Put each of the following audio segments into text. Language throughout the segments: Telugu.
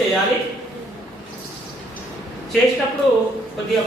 చేయాలి. చేసినప్పుడు కొద్దిగా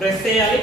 ప్రెస్ చేయాలి.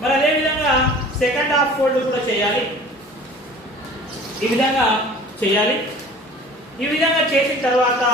మరి అదేవిధంగా సెకండ్ హాఫ్ ఫోల్డ్ కూడా చేయాలి. ఈ విధంగా చేయాలి. ఈ విధంగా చేసిన తర్వాత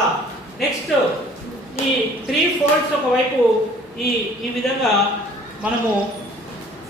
నెక్స్ట్ ఈ 3 ఫోల్డ్స్ ఒకవైపు ఈ విధంగా మనము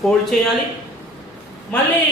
ఫోల్డ్ చేయాలి. మళ్ళీ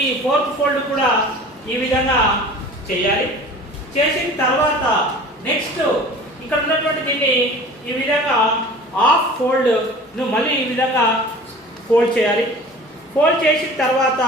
ఈ 4th ఫోల్డ్ కూడా ఈ విధంగా చేయాలి. చేసిన తర్వాత నెక్స్ట్ ఇక్కడ ఉన్నటువంటి దీన్ని ఈ విధంగా హాఫ్ ఫోల్డ్ ను మళ్ళీ ఈ విధంగా ఫోల్డ్ చేయాలి. ఫోల్డ్ చేసిన తర్వాత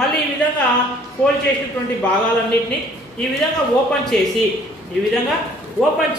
మళ్ళీ ఈ విధంగా ఫోల్డ్ చేసినటువంటి భాగాలన్నింటినీ ఈ విధంగా ఓపెన్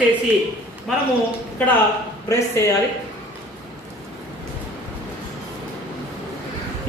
చేసి మనము ఇక్కడ ప్రెస్ చేయాలి.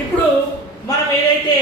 ఇప్పుడు మనం ఏదైతే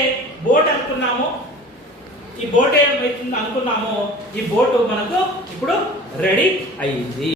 బోట్ అనుకున్నామో ఈ బోట్ ఏమైతుంది అనుకున్నామో ఈ బోట్ మనకు ఇప్పుడు రెడీ అయింది.